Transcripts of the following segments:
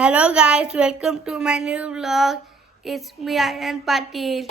Hello guys, welcome to my new vlog. It's me Ayan Patil.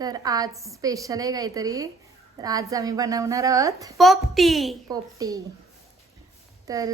तर आज special आहे काहीतरी. तर आज आम्ही बनवणार आहोत पोपटी. पोपटी. तर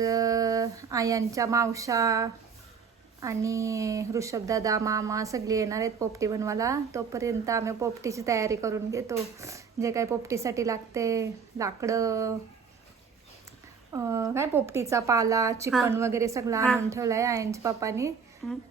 आयांच्या मावशा आणि ऋषभदादा मामा सगळे येणार आहेत पोपटी बनवायला. तोपर्यंत आम्ही पोपटीची तयारी करून घेतो. जे काही पोपटीसाठी लागते लाकडं, काय पोपटीचा पाला, चिकन वगैरे सगळं आणून ठेवलाय आयांच्या पप्पानी.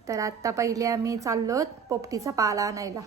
तर आता पहिले आम्ही चाललो पोपटीचा पाला आणायला.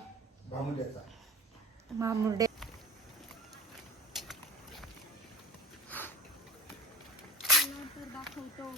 मामुर्डे तर दाखवतो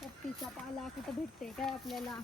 पोपटीचा पाला कुठं भेटते काय आपल्याला.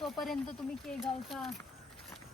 तोपर्यंत तुम्ही केगावचा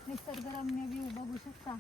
निसर्गरम्य व्ह्यू बघू शकता.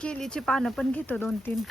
केलीची पानं पण घेतो 2-3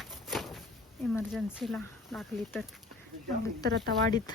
इमर्जन्सीला लागली तर. तर आता वाडीत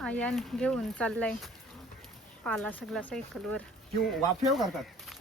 आयान घेऊन चाललाय पाला सगळा सायकलवर.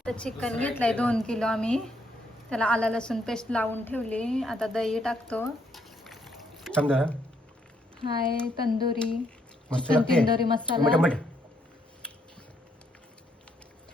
तर चिकन घेतलंय 2 किलो आम्ही. त्याला आला लसूण पेस्ट लावून ठेवली. आता दही टाकतो. हाय तंदुरी चिकन तंदुरी मसाला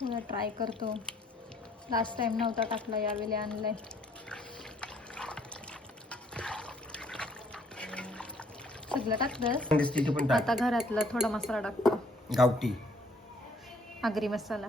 थोडा ट्राय करतो. लास्ट टाइम नव्हता टाकला, यावेळी आणलाय. सगळं टाकलं. आता घरातला थोडा मसाला टाकतो, गावठी आगरी मसाला.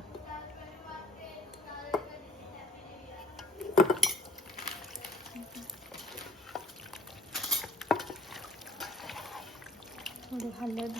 थोडी हळद,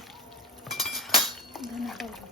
धना पावडर.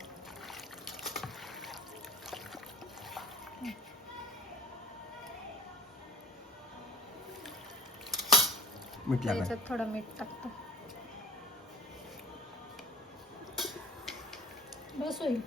मीठ त्याच्यात थोडं मीठ टाकतो. बस होईल.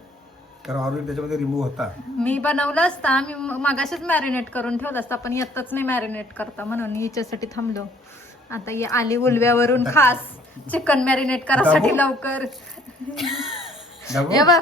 कारण त्याच्यामध्ये रिमूव्ह होता. मी बनवलं असता, मी मगाशीच मॅरिनेट करून ठेवलं असता, पण येतच नाही मॅरिनेट करता, म्हणून हिच्यासाठी थांबलो. आता ही आली उलव्यावरून खास चिकन मॅरिनेट करासाठी लवकर. हे बघ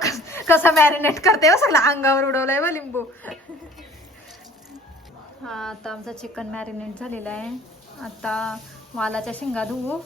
कसं मॅरिनेट करते, सगळं अंगावर उडवलंय व लिंबू. हा आता आमचं चिकन मॅरिनेट झालेलं आहे. आता वालाच्या शेंगा धुवू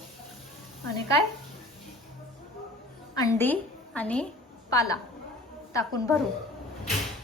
आणि काय अंडी आणि पाला टाकून भरू.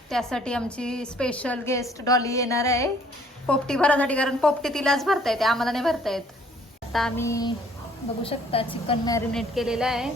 त्यासाठी आमची स्पेशल गेस्ट डॉली येणार आहे पोपटी भरासाठी. कारण पोपटी तिलाच भरता येते, आम्हाला नाही भरता येत. आता आम्ही बघू शकता चिकन मॅरिनेट केलेलं आहे.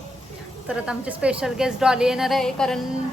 तर आता आमची स्पेशल गेस्ट डॉली येणार आहे. कारण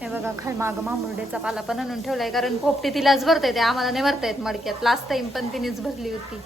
हे बघा खाय मागं मामुर्डेचा पाला पण आणून ठेवलाय. कारण पोपटी तिलाच भरता येते, आम्हाला नाही भरता येत मडक्यात. लास्ट टाइम पण तिनेच भरली होती.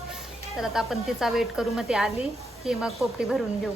तर आता आपण तिचा वेट करू. मग ती आली की मग पोपटी भरून घेऊ.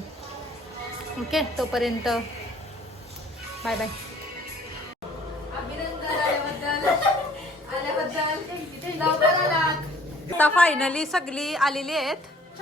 ओके, तोपर्यंत बाय बाय. आता फायनली सगळी आलेली आहेत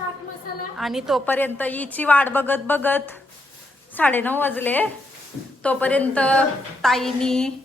आणि तोपर्यंत हिची वाट बघत बघत 9:30 वाजले. तोपर्यंत ताईनी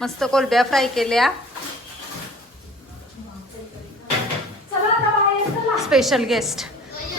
मस्त कोलब्या फ्राय केल्या. स्पेशल गेस्ट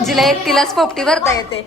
जिला एकटीलाच पोपटी भरता येते.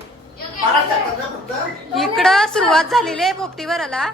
इकडं सुरुवात झालेली आहे पोपटी भरायला.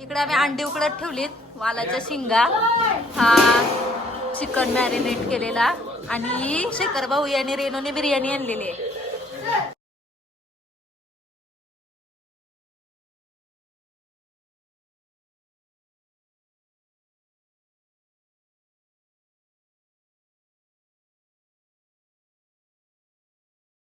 इकडे आम्ही अंडी उकडत ठेवलीत, वालाच्या शिंगा, हा चिकन मॅरिनेट केलेला आणि शेखर भाऊ यांनी रेनोने बिर्याणी आणलेली आहे.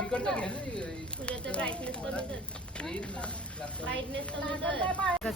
बघा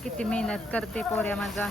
किती मेहनत करते पोऱ्या माझा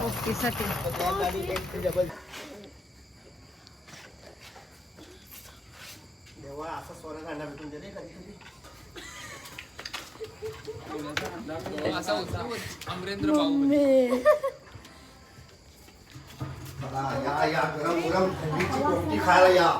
पोपटीसाठी. देवा असा सोन्याचा अंडा भेटून दे रे कधी कधी. अमरेंद्र भाऊ या या गरम गरम थंडीची पोपटी खायला या.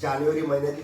जानेवारी महिन्याची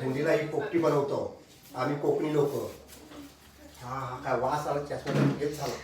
थंडीला ही पोपटी बनवतो आम्ही कोकणी लोक. हा हा काय वास आला चष्मा हेच झाला.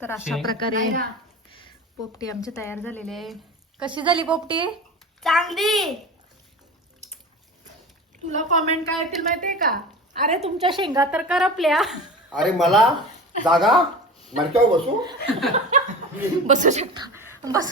तर अशा प्रकारे पोपटी आमची तयार झालेली आहे. कशी झाली पोपटी? चांगली. तुला कॉमेंट काय येतील माहितीये का? अरे तुमच्या शेंगा तर करपल्या. अरे मला जागा मडक्यावर बसू. बसू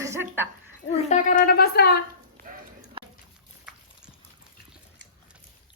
शकता उलटा करा ना बसा.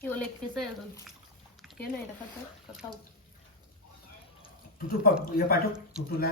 लेग पीस आहे अजून. हे नाही रे, कसं? तुटू हे पाठव तुटूला.